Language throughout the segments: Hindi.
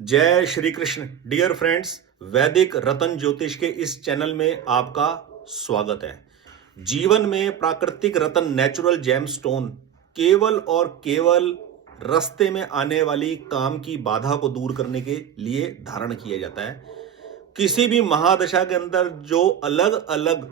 जय श्री कृष्ण। डियर फ्रेंड्स, वैदिक रतन ज्योतिष के इस चैनल में आपका स्वागत है। जीवन में प्राकृतिक रतन नेचुरल जेमस्टोन केवल और केवल रास्ते में आने वाली काम की बाधा को दूर करने के लिए धारण किया जाता है। किसी भी महादशा के अंदर जो अलग अलग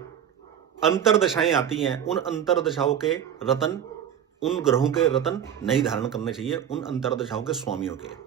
अंतरदशाएं आती हैं, उन अंतरदशाओं के रतन, उन ग्रहों के रतन नहीं धारण करने चाहिए, उन अंतरदशाओं के स्वामियों के।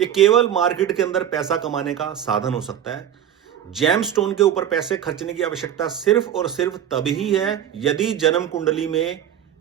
ये केवल मार्केट के अंदर पैसा कमाने का साधन हो सकता है। जेमस्टोन के ऊपर पैसे खर्चने की आवश्यकता सिर्फ और सिर्फ तभी है यदि जन्म कुंडली में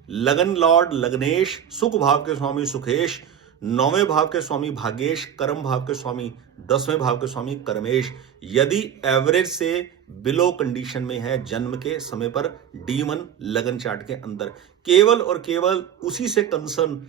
लगन लॉर्ड लग्नेश, सुख भाव के स्वामी सुखेश, 9वें भाव के स्वामी भाग्येश, कर्म भाव के स्वामी 10वें भाव के स्वामी कर्मेश, यदि एवरेज से बिलो कंडीशन में है जन्म के समय पर D1 लगन चार्ट के अंदर, केवल और केवल उसी से कंसर्न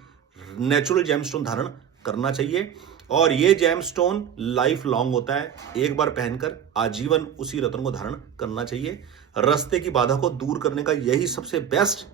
नेचुरल जेमस्टोन धारण करना चाहिए। और ये जेमस्टोन लाइफ लॉन्ग होता है, एक बार पहनकर आजीवन उसी रत्न को धारण करना चाहिए। रास्ते की बाधा को दूर करने का यही सबसे बेस्ट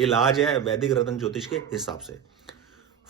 इलाज है वैदिक रतन ज्योतिष के हिसाब से।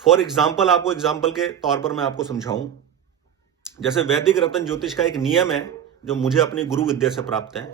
फॉर एग्जाम्पल, आपको एग्जाम्पल के तौर पर मैं आपको समझाऊं, जैसे वैदिक रतन ज्योतिष का एक नियम है जो मुझे अपनी गुरु विद्या से प्राप्त है।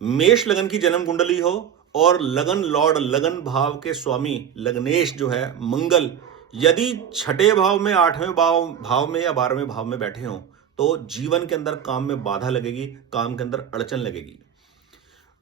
मेष लगन की जन्म कुंडली हो और लगन लॉर्ड लगन भाव के स्वामी लग्नेश जो है मंगल, यदि छठे भाव में, 8वें भाव में या 12वें भाव में बैठे हों तो जीवन के अंदर काम में बाधा लगेगी, काम के अंदर अड़चन लगेगी।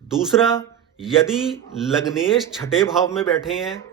दूसरा, यदि लग्नेश छठे भाव में बैठे हैं,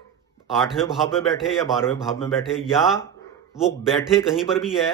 8वें भाव में बैठे या 12वें भाव में बैठे, या वो बैठे कहीं पर भी है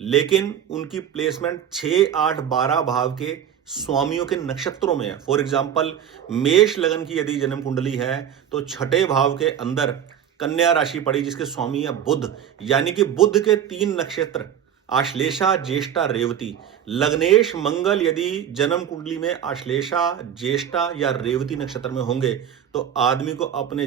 लेकिन उनकी प्लेसमेंट 6, 8, 12 भाव के स्वामियों के नक्षत्रों में है। फॉर एग्जाम्पल, मेष लगन की यदि जन्म कुंडली है तो छठे भाव के अंदर कन्या राशि पड़ी जिसके स्वामी है बुध, यानी कि बुध के 3 नक्षत्र आश्लेषा, ज्येष्ठा, रेवती। लग्नेश मंगल यदि जन्म कुंडली में आश्लेषा, ज्येष्ठा या रेवती नक्षत्र में होंगे तो आदमी को अपने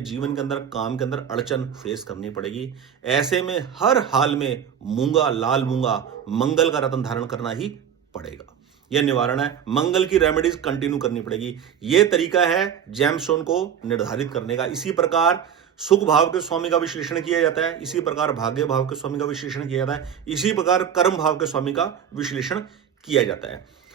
जीवन के अंदर, काम के अंदर अड़चन फेस करनी पड़ेगी। ऐसे में हर हाल में मूंगा, लाल मूंगा, मंगल का रत्न धारण करना ही पड़ेगा। यह निवारण है। मंगल की रेमेडीज कंटिन्यू करनी पड़ेगी। यह तरीका है जेमस्टोन को निर्धारित करने का। इसी प्रकार सुख भाव के स्वामी का विश्लेषण किया जाता है, इसी प्रकार भाग्य भाव के स्वामी का विश्लेषण किया जाता है, इसी प्रकार कर्म भाव के स्वामी का विश्लेषण किया जाता है।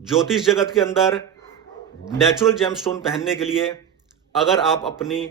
ज्योतिष जगत के अंदर नेचुरल जेमस्टोन पहनने के लिए अगर आप अपनी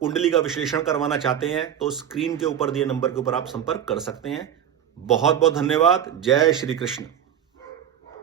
कुंडली का विश्लेषण करवाना चाहते हैं तो स्क्रीन के ऊपर दिए नंबर के ऊपर आप संपर्क कर सकते हैं। बहुत बहुत धन्यवाद। जय श्री कृष्ण।